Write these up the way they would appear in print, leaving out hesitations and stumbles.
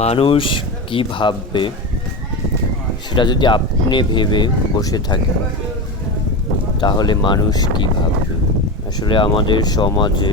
মানুষ কি ভাববে সেটা যদি আপনি ভেবে বসে থাকেন তাহলে মানুষ কি ভাববে। আসলে আমাদের সমাজে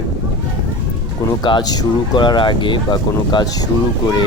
কোনো কাজ শুরু করার আগে বা কোনো কাজ শুরু করে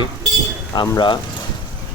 আমরা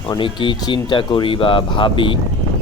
অনেকেই চিন্তা করি বা ভাবি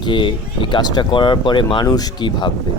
যে এই কাজটা করার পরে মানুষ কি ভাববে।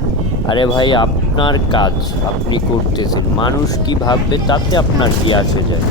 আরে ভাই, আপনার কাজ আপনি করতেছেন, মানুষ কি ভাববে তাতে আপনার কি আসে যায়।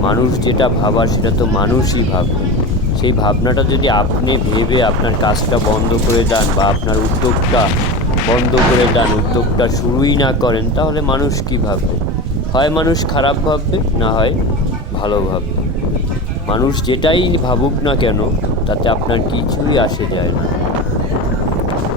মানুষ যেটা ভাবার সেটা তো মানুষই ভাববে। সেই ভাবনাটা যদি আপনি ভেবে আপনার কাজটা বন্ধ করে দেন বা আপনার উদ্যোগটা বন্ধ করে দেন, উদ্যোগটা শুরুই না করেন, তাহলে মানুষ কি ভাববে। হয় মানুষ খারাপ ভাববে, না হয় ভালো ভাববে। মানুষ যেটাই ভাবুক না কেন তাতে আপনার কিছুই আসে যায় না।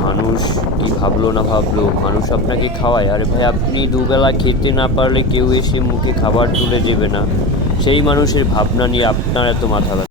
মানুষ কি ভাবলো না ভাবলো, মানুষ আপনাকে খাওয়ায়। আরে ভাই, আপনি দুবেলা খেতে না পারলে কেউ এসে মুখে খাবার তুলে দেবে না, সেই মানুষের ভাবনা নিয়ে আপনার এত মাথা ব্যথা।